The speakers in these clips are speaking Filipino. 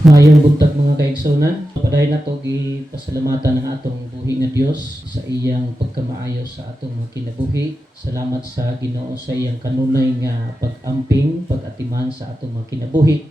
Mayong buntag mga kaigsunan, paday na to gipasalamatan ng atong buhi nga Dios sa iyang pagkamaayo sa atong mga kinabuhi. Salamat sa Ginoo sa iyang kanunay nga pag-amping, pag-atiman sa atong mga kinabuhi.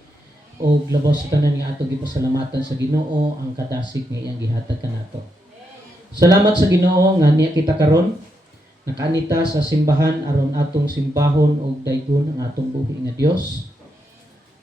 O labaw sa tanan nga atong gipasalamatan sa Ginoo ang kadasig nga iyang gihatag kanato. Salamat sa Ginoo nga niya kita karon nakaanita sa simbahan aron atong simbahon og daygon ang atong buhi nga Dios.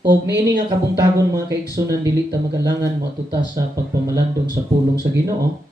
O niini nga kabungtagon mga kaigsunan dili ta magalangan moatuta sa pagpamalandong sa pulong sa Ginoo.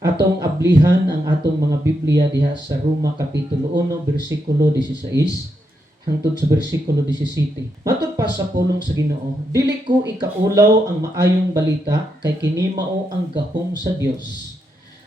Atong ablihan ang atong mga Biblia diha sa Roma kapitulo 1 bersikulo 16 hangtod sa bersikulo 17. Matud pa sa pulong sa Ginoo, dili ko ikaulaw ang maayong balita kay kini mao ang gahom sa Dios.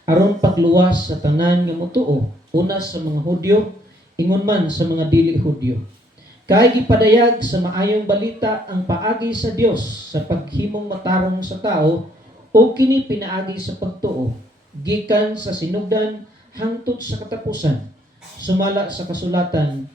Aron pagluwas sa tanan nga motuo, una sa mga Hudyo, ingon man sa mga dili Hudyo. Kay gipadayag sa maayong balita ang paagi sa Dios sa paghimong matarong sa tao o kini pinaagi sa pagtuo gikan sa sinugdan hangtod sa katapusan. Sumala sa kasulatan,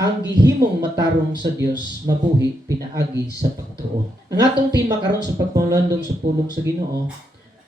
ang gihimong matarong sa Dios mabuhi pinaagi sa pagtuo. Ang atong tema karon sa pagpamalandong sa pulong sa Ginoo,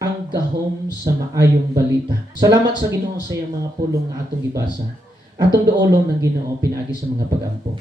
ang gahom sa maayong balita. Salamat sa Ginoo sa iyang mga pulong nga atong gibasa. Atong duolon ng Ginoo pinaagi sa mga pagampo.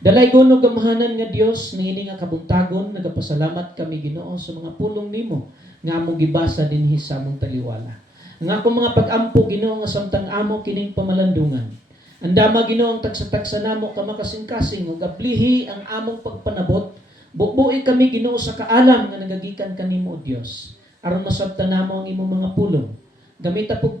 Dalay gono gamahanan nga Dios niini nga kabuntagon, nagapasalamat kami Ginoo sa mga pulong nimo nga among gibasa dinhi sa among taliwala. Ang akong mga pag-ampo Ginoo nga samtang amo kining pamalandungan. Andama Ginoo ang tagsa-tagsa namo ka makasing-kasing ug ablihi ang among pagpanabot. Bubuhi kami Ginoo sa kaalam nga nagagikan kanimo Dios. Aron masabtan namo ang imong mga pulong. Gamita pud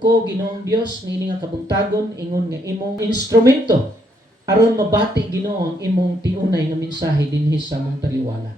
ko Ginoong Dios niini nga kabuntagon ingon nga imong instrumento aron mabati Ginoo ang imong tiunay nga mensahe dinhi sa among taliwala.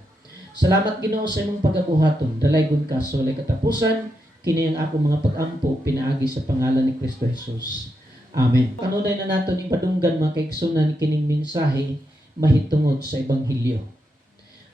Salamat Ginoo sa imong pagabuhaton. Dalaygon ka sa walay katapusan kini ang akong mga pag-ampo pinaagi sa pangalan ni Kristo Jesus. Amen. Kanunay na naton ipadunggan mga kaigsunan kining mensahe mahitungod sa ebanghelyo.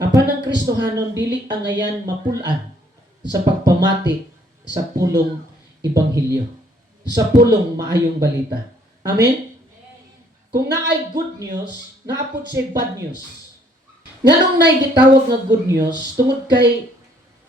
Apan ang Kristohanon dili angayan mapulan sa pagpamati sa pulong ebanghelyo, sa pulong maayong balita. Amen. Kung naay good news, naapod siya bad news. Nganong naay gitawag nga good news, tungod kay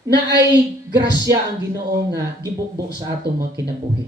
naay grasya ang Ginoo nga gibukbok sa atong mga kinabuhi.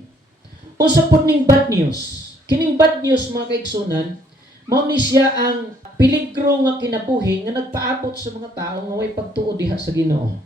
Usa pod ning bad news. Kining bad news mga kaigsunan, mao ni siya ang peligro nga kinabuhi nga nagpaabot sa mga tao nga way pagtuo diha sa Ginoo.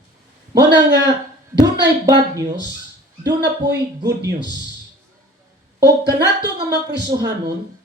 Mao na nga dunay bad news, duna poy good news. O kanato nga mga Kristohanon,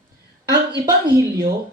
ang ebanghelyo,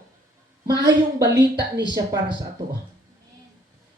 maayong balita ni siya para sa ato.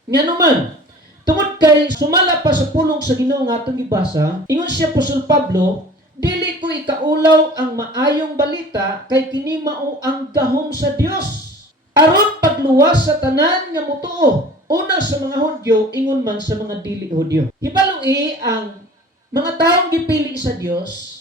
Nga naman, tungod kay sumala pa sa pulong sa Ginoo nga atong gibasa, ingon siya Apostol Pablo, dili ko ikaulaw ang maayong balita kay kini mao ang gahom sa Dios. Aron pagluwas sa tanan nga motuo, una sa mga Hudyo, ingon man sa mga dili Hudyo. Hibaloi ang mga taong gipili sa Dios,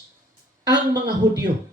ang mga Hudyo.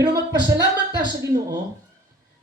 Pero magpasalamat ta sa Ginoo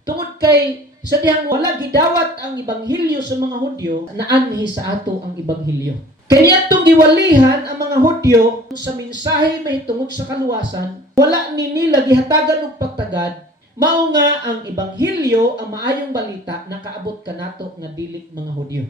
tungod kay sa dihang wala gidawat ang ebanghelyo sa mga Hudyo, naanhi sa ato ang ebanghelyo. Kaya itong giwalihan ang mga Hudyo sa mensahe mahitungod sa kaluwasan, wala ni nila gihatagan og pagtagad, mao nga ang ebanghelyo, ang maayong balita nakaabot kanato nga dili mga Hudyo.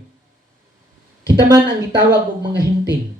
Kita man ang gitawag og mga hintil.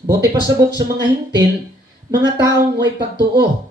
Buti pasabot sa mga hintil, mga taong way pagtuo.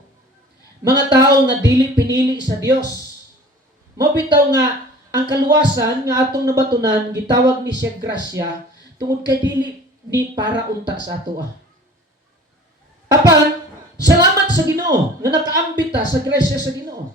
Mga tao nga dili pinili sa Dios. Mabitaw nga ang kaluwasan nga atong nabatunan gitawag ni siya grasya tungod kay dili ni para unta sa ato. Apan salamat sa Ginoo nga nakaambita sa grasya sa Ginoo.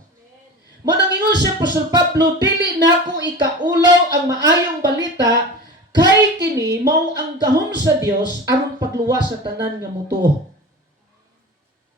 Mao nang ingon siya Apostol Pablo, dili nako ikaulaw ang maayong balita kay kini mao ang gahom sa Dios aron pagluwas sa tanan nga motuo.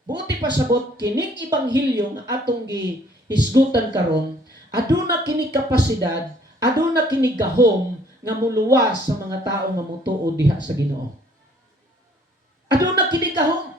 Buti pasabot kining ebanghelyo nga atong gihisgutan karon, aduna kini kapasidad, aduna kini gahom nga muluwas sa mga tao nga motuo diha sa Ginoo. Aduna kini gahom.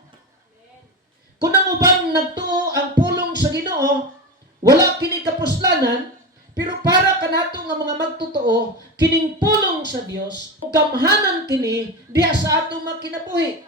Kung ang ubang nagtuo ang pulong sa Ginoo, wala kini kapuslanan, pero para kanato nga mga magtotoo, kining pulong sa Dios, gamhanan kini diha sa atong mga kinabuhi.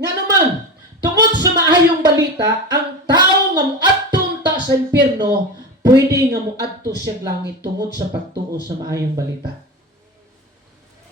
Nga naman, tungod sa maayong balita, ang tao nga muadton ta sa impierno, pwede nga muadto siya langit tungod sa pagtuo sa maayong balita.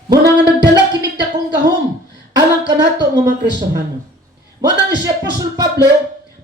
Mo na nga nagdala kini dakong gahom alang kanato nga mga Kristohano. Mo na nga si Apostol Pablo,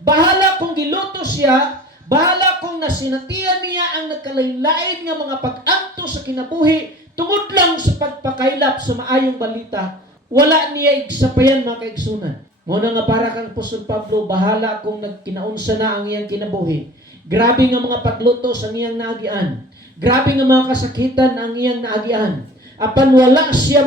bahala kung giluto siya, bahala kung nasinatian niya ang nagkalain-lain nga mga pag-anto sa kinabuhi tungod lang sa pagpakailap sa maayong balita, wala niya igsapayan mga kaigsunan. Mo na nga para kang Apostol Pablo, bahala kung nagkinaunsa na ang iyang kinabuhi. Grabe nga mga paglutos ang iyang naagian. Grabe nga mga kasakitan ang iyang naagian. Apan wala siya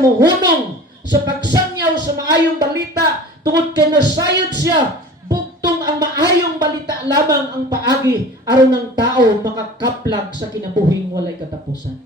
mohunong sa pagsangyaw sa maayong balita tungod kay nasayod siya. Bugtong ang maayong balita lamang ang paagi aron ng tao makakaplag sa kinabuhing walay katapusan.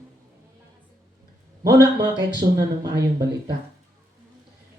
Mao na mga kaigsunan ng maayong balita.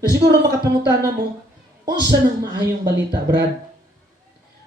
Na siguro makapangutana mo, unsa ng maayong balita, Brad?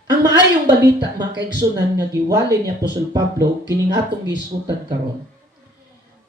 Ang maayong balita, mga kaigsunan nga giwali ni Apostol Pablo kining atong giisutan karon.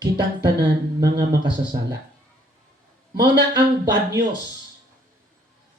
Kitang tanan mga makasasala. Mao na ang bad news.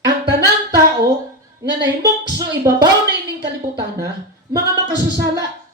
Ang tanang tao nga nahimukso ibabaw na ining kalibutana, mga makasasala.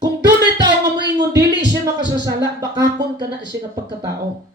Kung dunay tao nga moingon dili siya makasasala, bakakon kana siya nga pagkatao.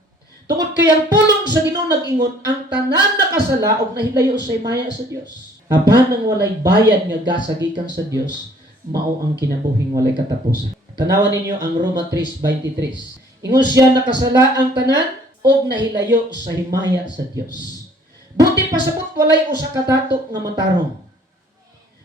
Tungod kay ang pulong sa Ginoo nag-ingon, ang tanan nakasala og nahilayo sa himaya sa Dios. Apan nang walay bayad nga gasagikan sa Dios, mao ang kinabuhing walay katapusan. Tanawan ninyo ang Roma 3:23. Ingon siya nakasala ang tanan og nahilayo sa himaya sa Dios. Buti pasabot walay usa ka dato nga matarong.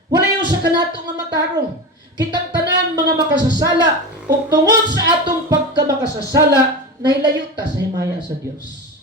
Walay usa ka dato nga matarong. Kitang tanan mga makasasala ug tungod sa atong pagkamakasasala nahilayo ta sa himaya sa Dios.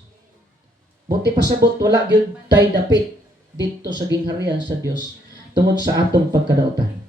Buti pasabot wala gyud tay dapit dito sa gingharian sa Dios tungod sa atong pagkadaotan.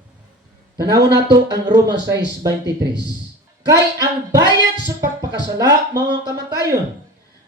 Tanawon nato ang Roma 6:23. Kay ang bayad sa pagpakasala mao ang kamatayon.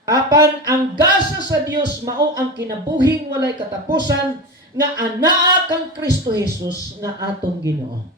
Apan ang gasa sa Dios mao ang kinabuhing walay katapusan nga anaa kang Kristo Jesus nga atong Ginoo.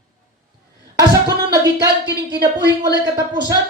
Asa kuno nagikan kining kinabuhing walay katapusan?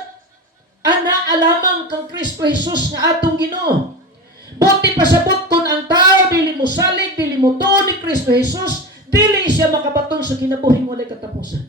Anaa lamang kang Kristo Jesus nga atong Ginoo. Buti pasabot kun ang tao dili mosalig, dili motuo ni Kristo Jesus, dili siya makabaton sa kinabuhing walay katapusan.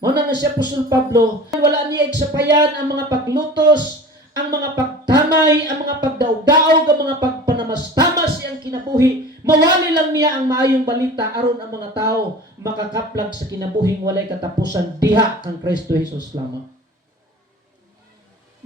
Mao na si Apostol Pablo, wala niya igsapayan ang mga paglutos, ang mga pagtamay, ang mga pagdaog-daog, ang mga pagpanamastamas siyang kinabuhi. Mawali lang niya ang maayong balita aron ang mga tao makakaplag sa kinabuhing walay katapusan diha kang Kristo Jesus lamang.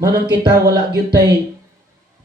Manang kita wala gyud tay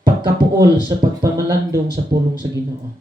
pagkapuol sa pagpamalandong sa pulong sa Ginoo.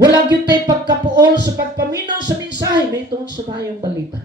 Wala gyud tay pagkapuol sa pagpaminaw sa mensahe may tungod sa maayong balita.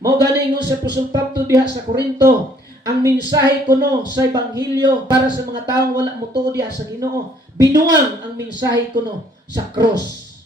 Mao gani ingon sa Apostol Pablo diha sa Korinto, ang mensahe kuno sa ebanghelyo para sa mga taong wala motuo diha sa Ginoo, binuang ang mensahe kuno sa cross.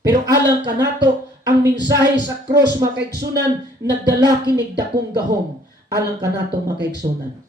Pero alang kanato ang mensahe sa cross mga kaigsunan nagdala kinig dakong gahom alang kanato mga kaigsunan.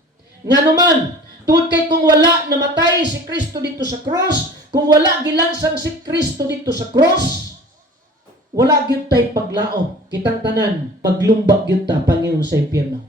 Nganuman tungod kay kung wala namatay si Kristo dito sa cross, kung wala gilansang si Kristo dito sa cross, wala gyud tay paglao. Kitang tanan maglumbag gyud ta pangiyon sa impyerno.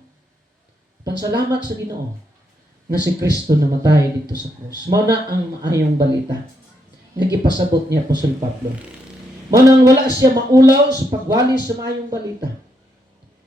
Pansalamat sa Ginoo nga si Kristo namatay dito sa cross. Mao na ang maayong balita nga gipasabot ni Apostol Pablo. Mao nang wala siya maulaw sa pagwali sa maayong balita.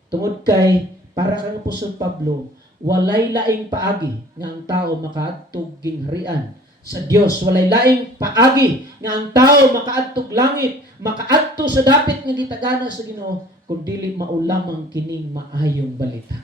Tungod kay para kang Apostol Pablo, walay laing paagi nga ang tao makaadtog gingharian sa Dios. Walay laing paagi nga ang tao makaadtog langit, makaadto sa dapit nga gitagana sa Ginoo kun dili maulamang kining maayong balita.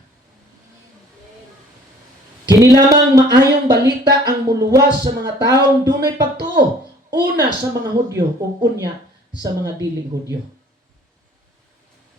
Kini lamang maayong balita ang muluwas sa mga taong dunay pagtuo. Una sa mga Hudyo ug unya sa mga dili Hudyo.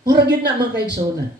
Mura gyud na mga kaigsoon.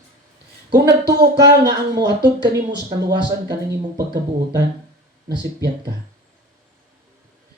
Kung nagtuo ka nga ang moatod kanimo sa kaluwasan kaning imong pagkabuotan, nasipyat ka.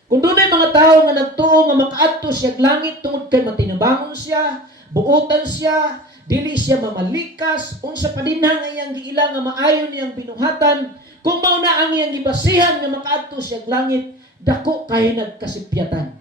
Kung dunay mga tao nga nagtuo nga makaadto siya langit tungod kay matinabangon siya, buotan siya, dili siya mamalikas, unsa pa din nga iyang giila nga maayon niyang binuhatan, kung mao na ang iyang gibasihan nga makaadto siya langit, dako kay nagkasipyatan.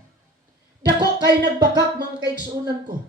Dako kay nagbakak mga kaigsuonan ko.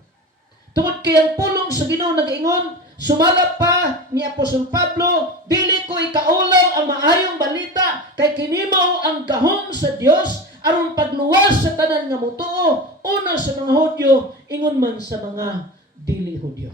Tungod kay ang pulong sa Ginoo nag-ingon, sumalap pa ni Apostol Pablo, dili ko ikaulaw ang maayong balita kay kini mao ang gahom sa Dios aron pagluwas sa tanan nga motuo, una sa mga Hudyo, ingon man sa mga dili Hudyo.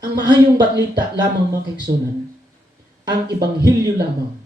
Ang maayong balita lamang mga kaigsuonan ang Ebanghelyo lamang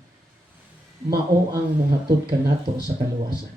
mao ang mohatod kanato sa kaluwasan.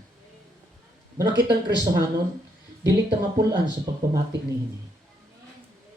Manakitang Kristohanon, dili ta mapulan sa pagpamati niini.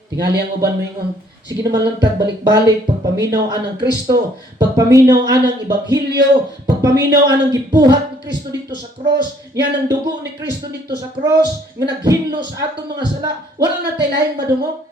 Tingali ang uban mo ingon, sige naman lang balik-balik, pagpaminaw anang Kristo, pagpaminaw anang Ebanghelyo, pagpaminaw anang gibuhat ni Kristo dito sa cross, yan ang dugo ni Kristo dito sa cross, nga naghinlo sa atong mga sala, wala na tayo lahing madungog.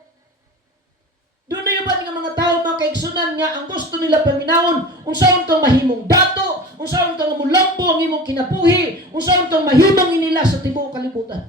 Doon na yung ba nga mga tao, mga kaigsunan nga, ang gusto nila paminawon, kung saan itong mahimong dato, kung saan itong mulambo ang imong kinabuhi, kung saan itong mahimong inila sa tibuok kalibutan.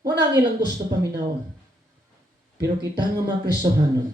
Wala ang ilang gusto paminawon. Pero kita nga mga Kristohanon,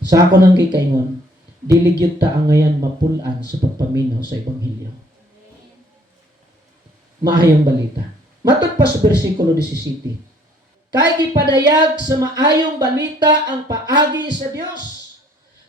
sa ako nang gikaingon, diligyod ta ang ngayon mapulan sa pagpaminaw sa Ebanghelyo. Maayong balita. Matod pa sa versikulo 17. Kay gipadayag sa maayong balita ang paagi sa Dios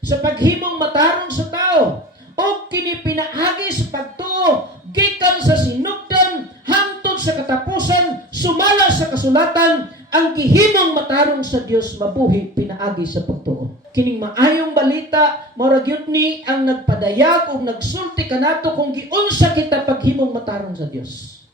sa paghimong matarong sa tao o kini pinaagi sa pagtuo gikan sa sinugdan hangtod sa katapusan sumala sa kasulatan ang gihimong matarong sa Dios mabuhi pinaagi sa pagtuo. Kining maayong balita mao gyud ni ang nagpadayag ug nagsulti kanato kung giunsa kita paghimong matarong sa Dios.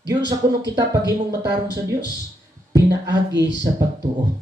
Giunsa kuno kita paghimong matarong sa Dios? Pinaagi sa pagtuo.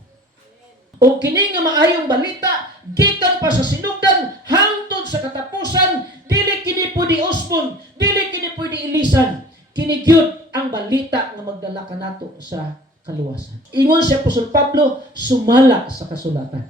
O kini nga maayong balita gikan pa sa sinugdan hangtod sa katapusan dili kini pwede usbon, dili kini pwede ilisan. Kini gyud ang balita nga magdala kanato sa kaluwasan. Ingon si Apostol Pablo sumala sa kasulatan.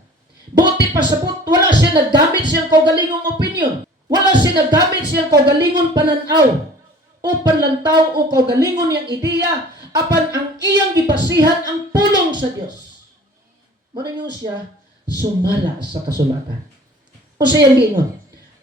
Buti pasabot wala siya naggamit siyang kaugalingong opinion. Wala siya naggamit siyang kaugalingong pananaw o panlantaw o kaugalingon niyang ideya apan ang iyang gibasihan ang pulong sa Dios. Mano siya sumala sa kasulatan. O siya giingon,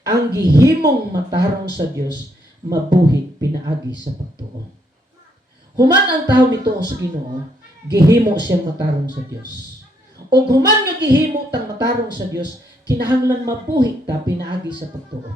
ang gihimong matarong sa Dios mabuhi pinaagi sa pagtuo. Human ang tao nito sa Ginoo, gihimo siyang matarong sa Dios. O human nga gihimo tang matarong sa Dios, kinahanglan mabuhi ta pinaagi sa pagtuo.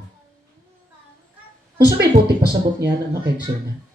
Kung sabay buti pasabot niya na makaigsoon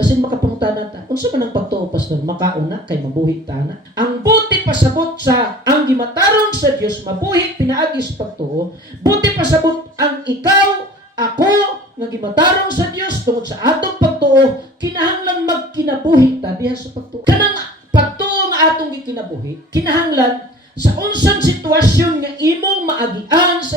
basin makapangutanan ta, unsa man ang pagtuo, pastor? Makauna kay mabuhi ta na. Ang buti pasabot sa ang gimatarong sa Dios mabuhi pinaagi sa pagtuo. Buti pasabot ang ikaw, ako nga gimatarong sa Dios tungod sa atong pagtuo, kinahanglan magkinabuhi ta diha sa pagtuo. Kanang pagtuo nga atong gikinabuhi, kinahanglan sa unsang sitwasyon nga imong maagian sa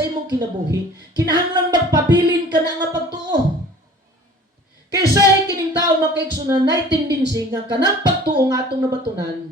imong kinabuhi, kinahanglan magpabilin ka na nga pagtuo. Kaysa kining tao makaigsunan na tendency nga kanang pagtuo nga atong nabatunan,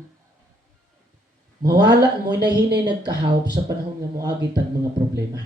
mawala mo na hinay nagkahawp sa panahon nga moagi tag mga problema.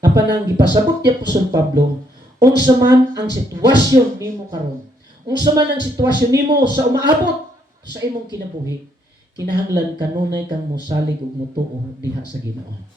Apan ang gipasabot ni Apostol Pablo, unsa man ang sitwasyon nimo karon, unsa man ang sitwasyon nimo sa umaabot sa imong kinabuhi, kinahanglan kanunay kang mosalig ug motuo diha sa Ginoo.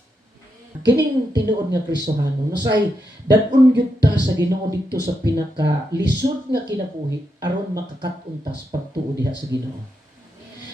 Kining tinuod nga Kristohanon, nasay dadun gyud ta sa Ginoo dito sa pinaka-lisod nga kinabuhi aron makakat-on ta sa pagtuo diha sa Ginoo.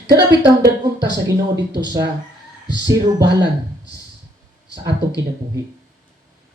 Kana bitaw dadun ta sa Ginoo dito sa zero balance sa atong kinabuhi.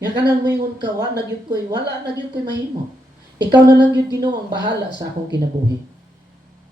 Nga kanang moingon ka, wala na gyud koy mahimo. Ikaw na lang gyud Ginoo ang bahala sa akong kinabuhi.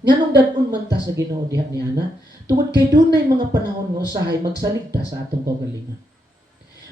Nganong dadun man ta sa Ginoo diha ni ana, tungod kay dunay mga panahon nga usahay magsaligta sa atong kaugalingon.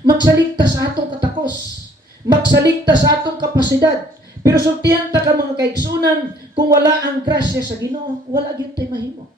Magsaligta sa atong katakos, magsaligta sa atong kapasidad. Pero sultihan ta ka mga kaigsunan, kung wala ang grasya sa Ginoo, wala gyud tay mahimo.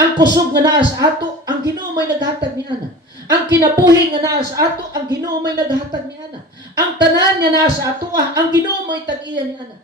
Ang kusog nga naa sa ato, ang Ginoo may naghatag ni ana. Ang kinabuhi nga naa sa ato, ang Ginoo may naghatag ni ana. Ang tanan nga naa sa ato, ang Ginoo may tag-iya ni ana.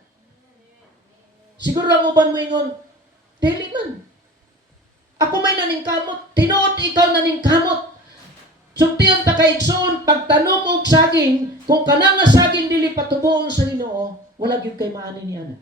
Siguro ang uban mo ingon, dili man. Ako may naningkamot, tinuod ikaw naningkamot. Sultihan ta kaigsoon, pagtanom og saging, kung kanang nga saging dili patubuon sa Ginoo, wala gyud kay maani ni ana.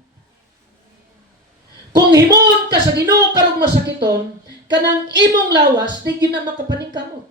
Kung himuon ka sa Ginoo karong masakiton, kanang imong lawas di gyud na makapaningkamot.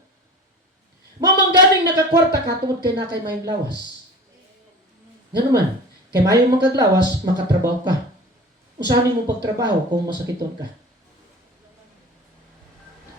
Mamang ganing nakakwarta ka tungod kay nakay mayong lawas. Ngano man, kay mayong magkaglawas, makatrabaho ka. Usahay mo pagtrabaho kung masakiton ka.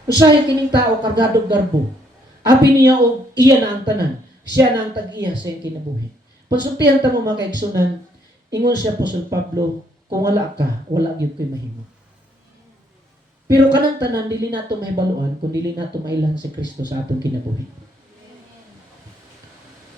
Usahay kining tao kargado garbo. Abi niya og iya na ang tanan. Siya na ang tag-iya sa iyang kinabuhi. Pagsultihan ta mo mga kaigsunan, ingon siya Apostol Pablo, kung wala ka, wala gyud koy mahimo. Pero kanang tanan dili nato mahibaluan kung dili nato mailan si Kristo sa atong kinabuhi.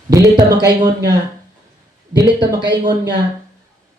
Dili ta makaingon nga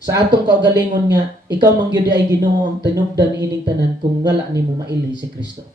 sa atong kaugalingon nga ikaw man gyud ay Ginoo ang tinubdan ining tanan kung wala nimo mailhi si Kristo.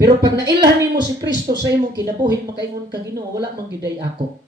Pero pag nailhan nimo si Kristo sa imong kinabuhi, makaingon ka Ginoo, wala man gyud ay ako.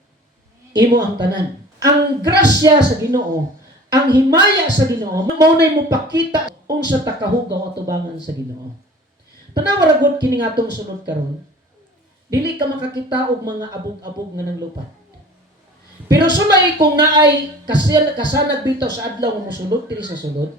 Imo ang tanan. Ang grasya sa Ginoo, ang himaya sa Ginoo, mao nay mo pakita unsa ta kahugaw atubangan sa Ginoo. Tanawa ra gud kini ngatong sunod karon. Dili ka makakita og mga abog-abog nga nang lupa. Pero sulay kung naay kasanag bitaw sa adlaw nga mosulod diri sa sulod,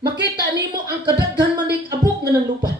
makita nimo ang kadaghan manig abog nga nang lupa.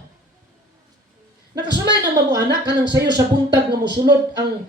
Nakasulay na mamuana kanang sayo sa buntag nga mosulod ang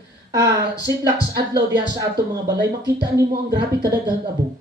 sidlak sa adlaw diha sa atong mga balay, makita nimo ang grabe kadaghang abog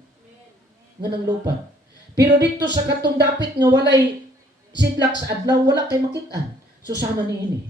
nga nang lupa. Pero dito sa katong dapit nga walay sidlak sa adlaw, wala kay makita. Susama niini.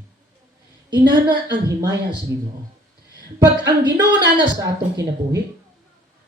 Inana ang himaya sa Ginoo. Pag ang Ginoo nana sa atong kinabuhi,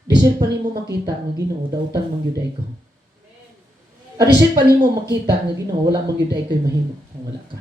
disil pa nimo makita nga Ginoo dautan man gyud ay ko. Disil pa nimo makita nga Ginoo wala man gyud ay ko'y mahimo kung wala ka.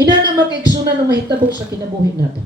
Inana makaigsunan ng mahitabo sa kinabuhi nato.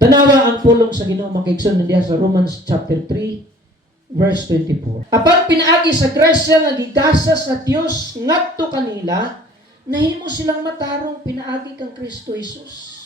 Tanawa ang pulong sa Ginoo makaigsunan diha sa Romans chapter 3 verse 24. Apang pinaagi sa grasya nga gigasa sa Dios ngadto kanila, nahimo silang matarong pinaagi kang Kristo Jesus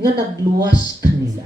nga nagluwas kanila.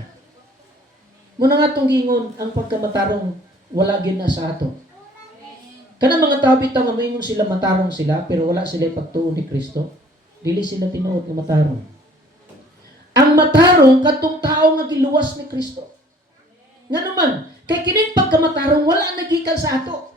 Muna nga itong gingon, ang pagkamatarong wala gina sa ato. Kanang mga tao bitaw nga maingon sila matarong sila, pero wala sila pagtuon ni Kristo. Dili sila tinuod nga matarong. Ang matarong katong tao nga giluwas ni Kristo. Nga naman, kay kining pagkamatarong wala nagikan sa ato.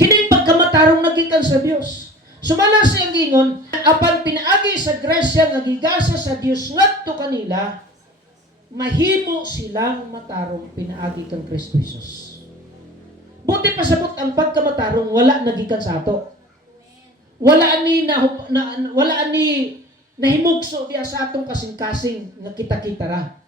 Kining pagkamatarong nagikan sa Dios. Sumala siyang gingon, apan pinaagi sa grasya nga gigasa sa Dios ngadto kanila, mahimo silang matarong pinaagi kang Kristo Jesus. Buti pasabot ang pagkamatarong wala nagikan sa ato. Wala ni nahimugso diya sa atong kasing-kasing nga kita-kita ra.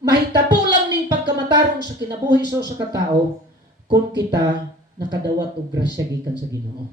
Mahitabo lang ning pagkamatarong sa kinabuhi sa katao kung kita nakadawat og grasya gikan sa Ginoo.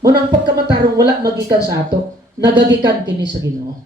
Munang pagkamatarong wala magikan sa ato, nagagikan kini sa Ginoo.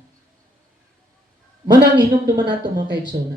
Manang hinumduman nato mga kaigsoon.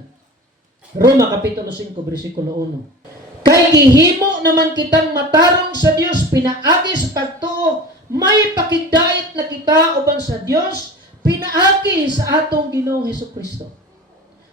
Roma kapitulo 5 bersikulo 1. Kay gihimo naman kitang matarong sa Dios pinaagi sa pagtuo, may pakigdait na kita uban sa Dios pinaagi sa atong Ginoong Hesukristo.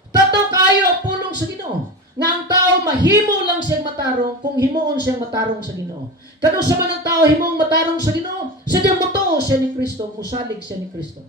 Tato kayo ang pulong sa Ginoo. Nga ang tao mahimo lang siyang matarong kung himuon siyang matarong sa Ginoo. Kano sa man ang tao himong matarong sa Ginoo? Sa Diyan mo siya ni Kristo, musalig siya ni Kristo.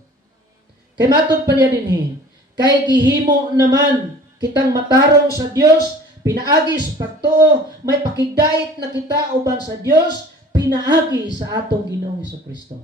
Kay matod pa niya dinhi, kay gihimo naman kitang matarong sa Dios, pinaagi sa pagtuo, may pakigdait na kita uban sa Dios, pinaagi sa atong Ginoong Hesukristo.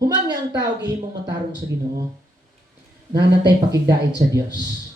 Human nga ang tao gihimong matarong sa Ginoo, nanatay pakigdait sa Dios.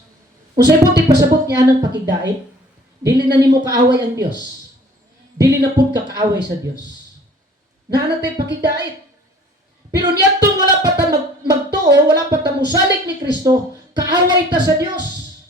Kung sa'y buti pasabot niya ng pakigdait, dili na nimo kaaway ang Diyos. Dili na pud ka kaaway sa Diyos. Naanatay pakigdait. Pero niyadtong wala pa ta magtuo, wala pa ta musalig ni Kristo, kaaway ta sa Diyos.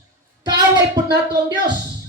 Kaaway pud nato ang Diyos.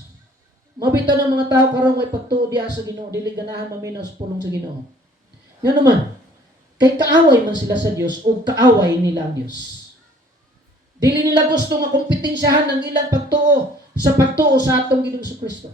Mabita ng mga tao karong may pagtuo diha sa Ginoo, dili ganahan maminos pulong sa Ginoo. Yan naman, kay kaaway man sila sa Diyos o kaaway nila ang Diyos. Dili nila gusto nga kompetensyahan ang ilang pagtuo sa atong Ginoong Jesucristo.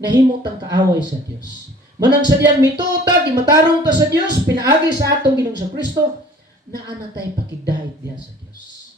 Nahimot ang kaaway sa Dios. Manang sa diyan mituta, gimatarong ta sa Dios, pinaagi sa atong Ginoong Jesucristo, naanatay pakigdait diha sa Dios.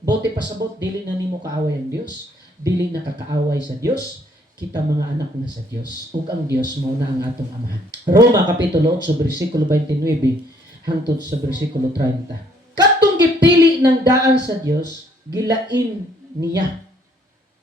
Bote pasabot, dili na nimo kaaway ang Dios, dili na kakaaway sa Dios, kita mga anak na sa Dios, ug ang Dios mao na ang atong amahan. Roma kapitulo 8 bersikulo 29 hangtod sa bersikulo 30. Katong gipili ng daan sa Dios, gilain niya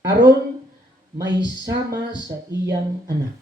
aron may sama sa iyang anak.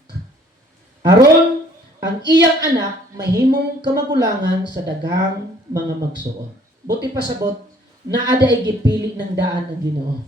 Aron ang iyang anak mahimong kamagulangan sa daghang mga magsuon. Buti pasabot, naada ay gipili ng daan ang Ginoo.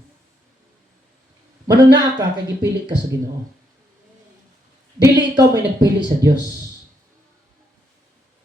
Manang naa ka, kay gipili ka sa Ginoo. Dili ikaw may nagpili sa Dios.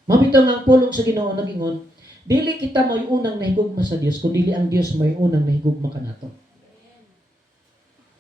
Mabitaw nga ang pulong sa Ginoo nagingon, dili kita may unang nahigugma sa Dios, kundi ang Dios may unang nahigugma kanato.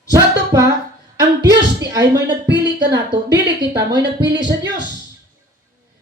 Sa ato pa, ang Dios ti ay may nagpili ka nato, dili kita may nagpili sa Dios.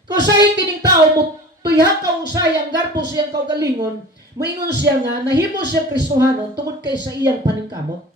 Kung sahi kining tao mo tuyha ka usay ang garbo siyang kaugalingon, moingon siya nga nahimo siya Kristohanon tungod kay sa iyang paningkamot.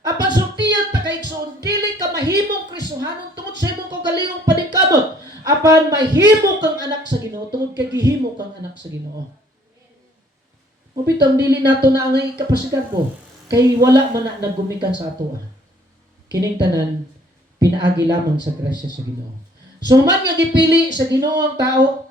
Apan sultiyan ta kay igsoon, dili ka mahimong Kristohanon tungod sa imong kaugalingong paningkamot. Apan mahimo kang anak sa Ginoo tungod kay gihimo kang anak sa Ginoo. Mabitang dili nato na ang kapasigan po kay wala man na naggumikan sa ato. Kining tanan pinaagi lamang sa grasya sa Ginoo. So man nga gipili sa Ginoo ang tao,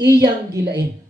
iyang gilain.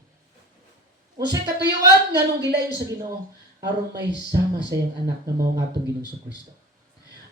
Unsay katuyuan nganong gilain sa Ginoo aron may sama sa iyang anak nga mao ngatong Ginoong Kristo.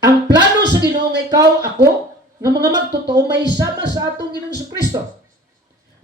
Ang plano sa Ginoo nga ikaw, ako, nga mga magtotoo may sama sa atong Ginoong Kristo.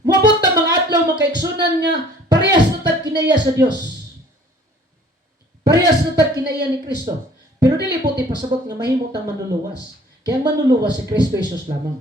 Moabot ta mga adlaw makaigsunan nga parehas na tag kinaya sa Dios. Parehas na tag kinaya ni Kristo. Pero dili buti pasabot nga mahimo tang manluluwas. Kaya ang manluluwas si Kristo Jesus lamang.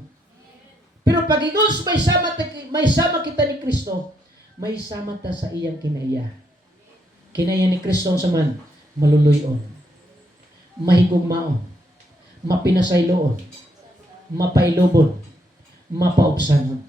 Pero pag igos may sama kita ni Kristo, may sama ta sa iyang kinaya. Kinaya ni Kristo sa man, maluluyon, mahigugmaon, mapinasayloon, mapailubon, mapaubsanon.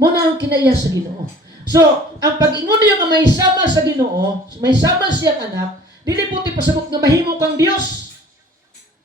Muna ang kinaya sa Ginoo. So, ang pag-ingon niyo nga may sama sa Ginoo, may sama siyang anak, dili puti pasabot nga mahimo kang Dios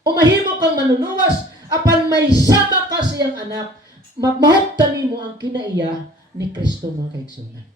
o mahimo kang manunuluwas, apan may sama ka siyang anak, mahuptan nimo ang kinaiya ni Kristo mga kaigsunan.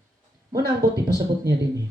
Muna ang buti pasabot niya din eh.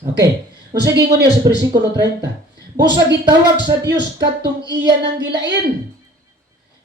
Okay. Sige niya sa versikulo 30. Busa gitawag sa Dios kadtong iya nang gilain.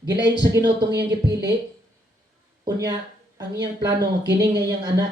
Gilain sa Ginoo tong iyang gipili. Unya ang iyang plano kini nga iyang anak,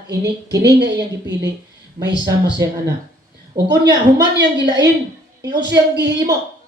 kini nga iyang gipili, may sama siyang anak. O kunya human iyang gilain, iyon siyang gihimo.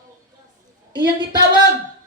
Iyang gitawag.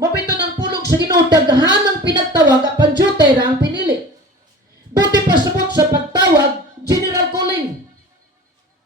Mapito ng pulong sa Ginoo daghan ang pinagtawag apan jutay ra ang pinili. Buti pasabot sa pagtawag, general calling.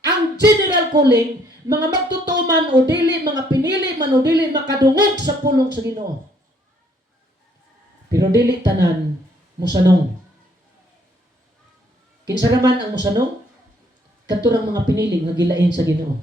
Ang general calling, mga magtotoo man o dili, mga pinili man o dili, makadungog sa pulong sa Ginoo. Pero dili tanan, musanong. Kinsa naman ang musanong? Katurang mga pinili nga gilain sa Ginoo.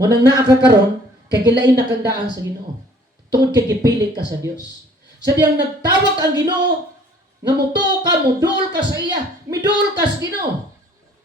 Munang naa ka karon, kay gilain na kang daan sa Ginoo. Tungod kay gipili ka sa Dios. Sa diyang nagtawag ang Ginoo, nga mutuo ka, muduol ka sa iya, miduol ka sa Ginoo.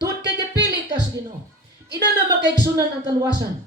Tungod kay gipili ka sa Ginoo. Ina na makaigsunan ang kaluwasan.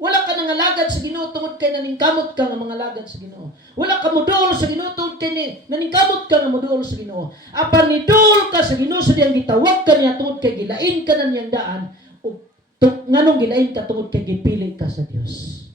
Wala ka nang alagad sa Ginoo tungod kay naningkamot ka nga mga alagad sa Ginoo. Wala ka muduol sa Ginoo tungod kay naningkamot ka nga muduol sa Ginoo. Apan niduol ka sa Ginoo sa diyang gitawag ka niya tungod kay gilain ka na niyang daan o nganong gilain ka tungod kay gipili ka sa Dios.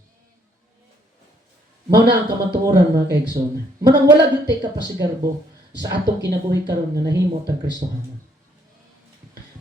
Mao na ang kamatuoran mga kaigsunan. Manang wala gyud tay kapasigarbo sa atong kinabuhi karon nga nahimo tag Kristohanon.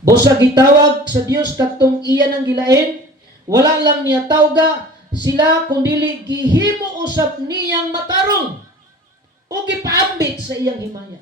Busa gitawag sa Dios kadtong iya nang gilain, wala lang niya tawga sila kundili gihimo usab niyang matarong o gipaambit sa iyang himaya.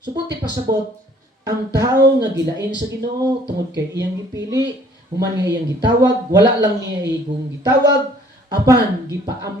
Subuti pasabot ang tao nga gilain sa Ginoo tungod kay iyang gipili, human nga iyang gitawag, wala lang niya igong gitawag, apan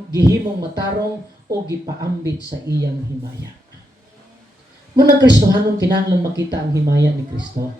gihimong matarong o gipaambit sa iyang himaya. Muna Kristohanon kinahanglan makita ang himaya ni Kristo.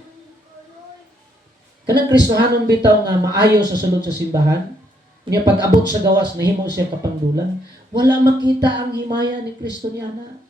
Kanang Kristohanon bitaw nga maayo sa sulod sa simbahan, niya pag-abot sa gawas nahimo siya kapangdulan, wala makita ang himaya ni Kristo niya na.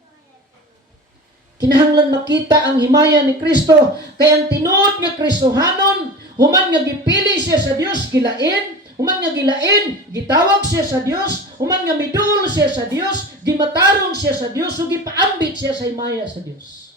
Kinahanglan makita ang himaya ni Kristo, kaya ang tinuod nga Kristohanon, human nga gipili siya sa Dios gilain, human nga gilain, gitawag siya sa Dios, human nga midul siya sa Dios, gimatarong siya sa Dios, ug gipaambit siya sa himaya sa Dios.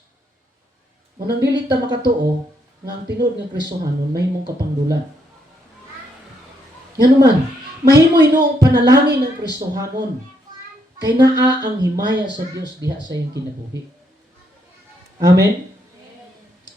Munang dili ta makatuo nga ang tinuod nga Kristohanon mahimong kapangdulan. Nga naman, mahimo inoong panalangin ng Kristohanon kay naa ang himaya sa Dios diha sa iyang kinabuhi. Amen.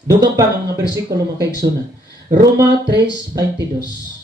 Dugang pa ang mga bersikulo mga kaigsunan. Roma 3:22.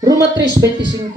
Roma 3:25.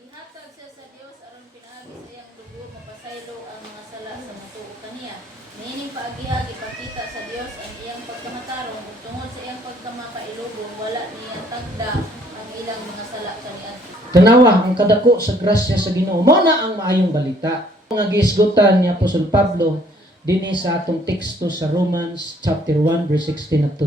Gihatag siya sa Dios aron pinaagi sa iyang dugo mapasaylo ang mga sala sa matuo kaniya. Niining paagiha gipakita sa Dios ang iyang pagkamatarong ug tungod sa iyang pagkamakailubong wala niya tagda ang ilang mga sala kaniadto. Tanawa ang kadako sa grasya sa Ginoo. Mao na ang maayong balita. Mga gisgutan ni Apostol Pablo dinhi sa atong teksto sa Romans chapter 1 verse 16 up to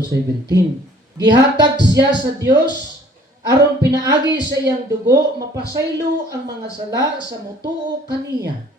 17. Gihatag siya sa Dios aron pinaagi sa iyang dugo mapasaylo ang mga sala sa motuo kaniya.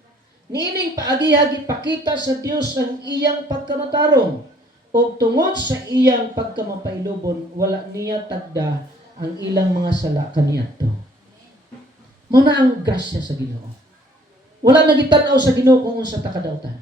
Niining paagiha gipakita sa Dios ang iyang pagkamatarong o tungod sa iyang pagkamapailubon wala niya tagda ang ilang mga sala kaniadto. Mao na ang grasya sa Ginoo. Wala nagitanaw sa Ginoo kung unsa ta kadautan.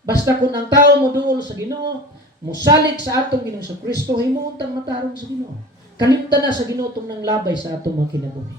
Basta kung ang tao mo duol sa Ginoo, musalig sa atong Ginoong Kristo, himuon tang matarong sa Ginoo. Kalimtan na sa Ginoo tong nang labay sa atong mga kinabuhi.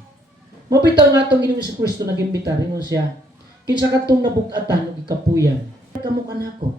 Mabitaw nga atong Ginoong Kristo nag-imbita rin siya. Kinsa katong nabug-atan ug ikapuyan. Kamo kanako.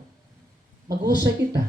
Maghusay kita.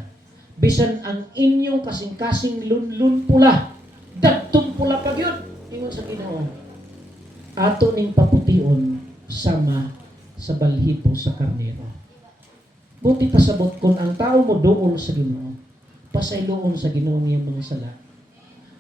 Bisan ang inyong kasing-kasing lunlun pula, dagtong pula pa gyud ingon sa Ginoo. Ato ning papution sama sa balhibo sa karnero. Buti pasabot kung ang tao mo duol sa Ginoo, pasayloon sa Ginoo niyang mga sala.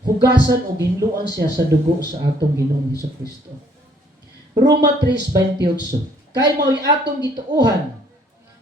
Hugasan o ginluan siya sa dugo sa atong Ginoong Hesukristo. Roma 3:28. Kay mao'y atong gituuhan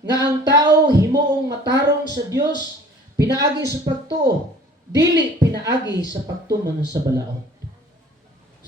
nga ang tao himuong matarong sa Dios pinaagi sa pagtuo, dili pinaagi sa pagtuman sa balaod.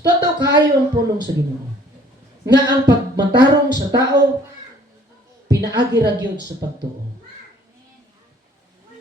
Totoo kayo ang pulong sa Ginoo. Nga ang pagmatarong sa tao pinaagi ra gyud sa pagtuo.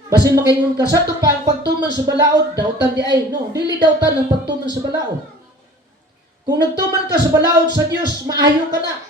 Basin makaingon ka, sa to pa ang pagtuman sa balaod, dautan di ay. No, dili dautan ang pagtuman sa balaod. Kung nagtuman ka sa balaod sa Dios, maayo ka na.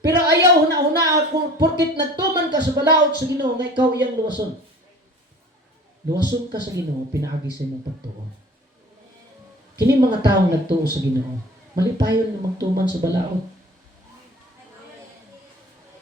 Pero ayaw huna-huna kung porkit nagtuman ka sa balaod sa Ginoo nga ikaw iyang luwason. Luwason ka sa Ginoo, pinaagi sa imong pagtuo. Kini mga taong nagtuo sa Ginoo, malipayon na magtuman sa balaod.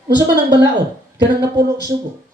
Unsa man ang balaod? Kanang napulo og sugo.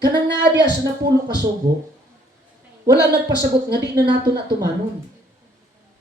Kanang naa diha sa napulo ka sugo, wala nagpasagot nga di na nato na tumanon.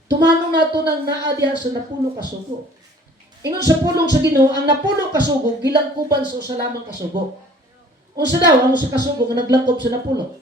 Tumanon nato nang naa diha sa napulo ka sugo. Ingon sa pulong sa Ginoo, ang napulo ka sugo gilangkuban sa usa lamang ka sugo. Unsa daw ang usa ka sugo nga naglangkob sa napulo?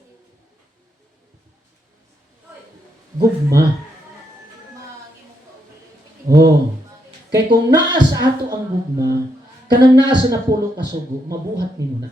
Gugma. Oh. Kay kung naa sa ato ang gugma, kanang naa sa napulo ka sugo, mabuhat ni na.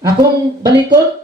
Akong balikon,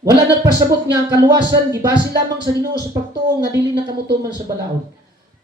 wala nagpasabot nga ang kaluwasan, gibase lamang sa Ginoo sa pagtuo nga dili na kamutuman sa balaod.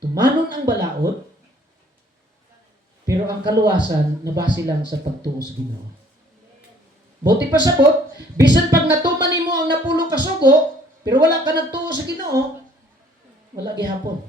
Tumanon ang balaod, pero ang kaluwasan nabase lang sa pagtuo sa Ginoo. Buti pasabot, bisan pag natuman nimo ang napulo ka sugo, pero wala ka nagtuo sa Ginoo, wala gihapon.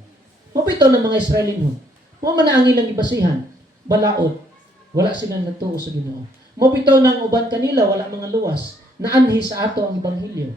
Mabitaw ng mga Israelino. Mo man ang ilang ibasihan, balaod, wala silang nagtuo sa Ginoo. Mabitaw ng uban kanila, wala mga luwas, naanhi sa ato ang ebanghelyo.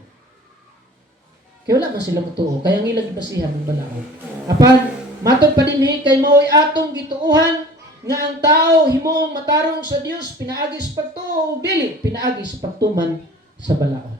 Kaya wala man sila matuo, kaya ang ilang ibasihan ng balaod. Apan, matod pa dinhi kay mao'y atong gituuhan nga ang tao himuong matarong sa Dios pinaagi sa pagtuo o dili pinaagi sa pagtuman sa balaod.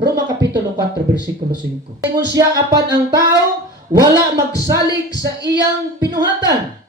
Roma kapitulo 4 bersikulo 5. Ingon siya apan ang tao wala magsalig sa iyang binuhatan.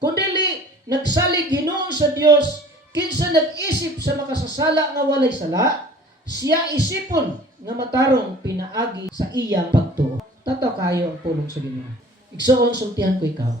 Kundi nagsalig hinuon sa Dios kinsa nag-isip sa makasasala nga walay sala, siya isipon nga matarong pinaagi sa iyang pagtuo. Tataw kayo ang pulong sa Ginoo. Igsoon sultihan ko ikaw.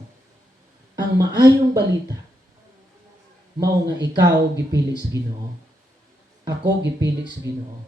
Ang maayong balita, mao nga ikaw gipili sa Ginoo. Ako gipili sa Ginoo.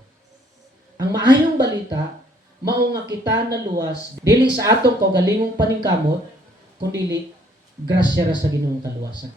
Ang maayong balita, mao nga kita naluwas dili sa atong kaugalingong paningkamot, kundi grasya ra sa Ginoong kaluwasan.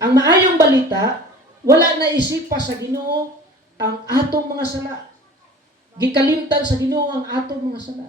Ang maayong balita, wala na isipa sa Ginoo ang atong mga sala. Gikalimtan sa Ginoo ang atong mga sala.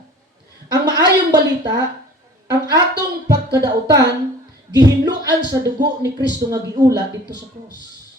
Ang maayong balita, ang atong pagkadautan, gihinluan sa dugo ni Kristo nga giula dito sa cross.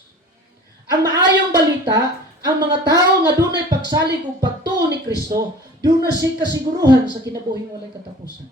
Ang maayong balita, ang mga tao nga dunay pagsalig ug pagtuo ni Kristo, dunay si kasiguruhan sa kinabuhing walay katapusan.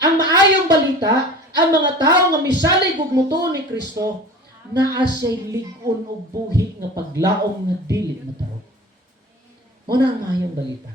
Ang maayong balita, ang mga tao nga misalig ug mutuo ni Kristo, naa siya'y lig-on og buhi nga paglaom nga dili matarong. Muna ang maayong balita.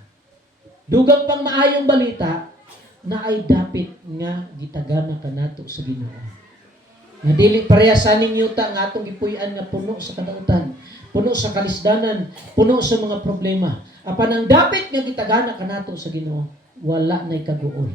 Dugang pang maayong balita, na ay dapit nga gitagana kanato sa Ginoo. Nga dili pareha sa ning yuta nga atong gipuy-an nga puno sa kadautan, puno sa kalisdanan, puno sa mga problema. Apan ang dapit nga gitagana kanato sa Ginoo, wala nay kaguol.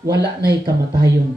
Wala nay kamatayon.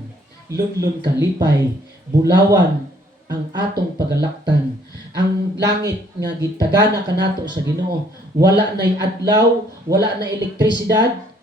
Lunlun kalipay, bulawan ang atong pagalaktan. Ang langit nga gitagana kanato sa Ginoo, wala nay adlaw, wala na elektrisidad.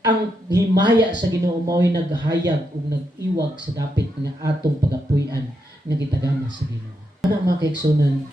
Ang himaya sa Ginoo mao'y naghayag ug nag-iwag sa dapit nga atong pagapuy-an nga gitagana sa Ginoo. Ana mga kaigsunan,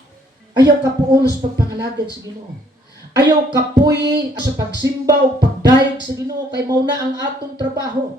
ayaw kapuulos pagpangalagad sa Ginoo. Ayaw kapuy sa pagsimba o pagdayeg sa Ginoo kay mao na ang atong trabaho.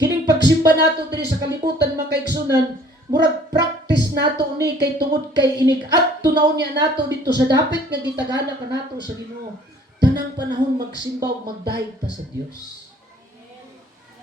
Kining pagsimba nato diri sa kalibutan mga kaigsunan, murag practice nato ni kay tungod kay inig-adto na unya nato dito sa dapit nga gitagana kanato sa Ginoo. Tanang panahon magsimba ug magdayeg ta sa Dios.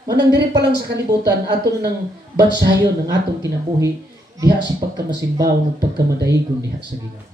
Manang diri pa lang sa kalibutan ato nang bansayon ang atong kinabuhi diha sa pagkamasimbaw ug pagkamadayigon diha sa Ginoo.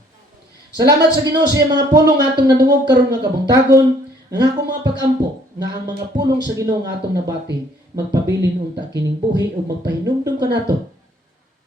Salamat sa Ginoo sa iyang mga pulong atong nadungog karon nga kabungtagon. Ang akong mga pag-ampo nga ang mga pulong sa Ginoo nga atong nabati magpabilin unta kining buhi ug magpahinumdum kanato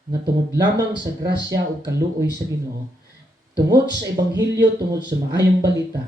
nga tungod lamang sa grasya o kaluoy sa Ginoo, tungod sa ebanghelyo, tungod sa maayong balita,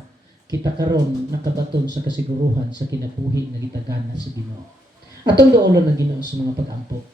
kita karon nakabaton sa kasiguruhan sa kinabuhi nga gitagana sa Ginoo. Atong duolon ang Ginoo sa mga pag-ampo.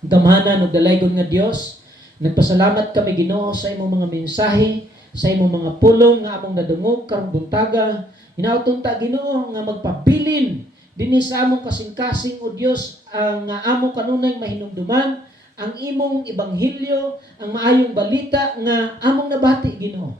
Damhanan ug dalaygon nga Dios, nagpasalamat kami Ginoo sa imong mga mensahe, sa imong mga pulong nga among nadungog karong buntaga. Hinautong ta Ginoo nga magpabilin dinhi sa among kasing-kasing o Dios ang nga among kanunay mahinumduman ang imong ebanghelyo, ang maayong balita nga among nabati Ginoo.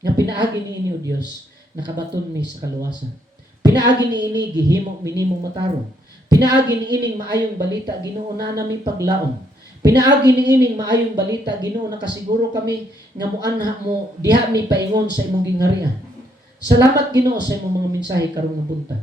Nga pinaagi niini o Dios, nakabaton mi sa kaluwasan. Pinaagi niini gihimo minimong matarong. Pinaagi niining maayong balita Ginoo na nami paglaom. Pinaagi niining maayong balita Ginoo nakasiguro kami nga moanha mo diha mi paingon sa imong gingharian. Salamat Ginoo sa imong mga mensahe karong nga buntag.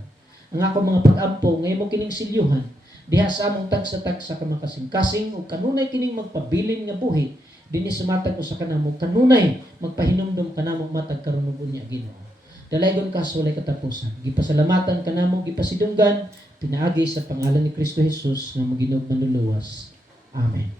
Ang ako mga pag-ampo nga imong kining silyuhan diha sa among tagsa-tagsa ka makasing-kasing ug kanunay kining magpabilin nga buhi dinhi sumatag usa ka namo kanunay magpahinumdum kanamo matag karon ug unya Ginoo. Dalaygon ka sa walay katapusan. Gipasalamatan kanamo gipasidunggan pinaagi sa pangalan ni Kristo Jesus nga maginog manluluwas. Amen.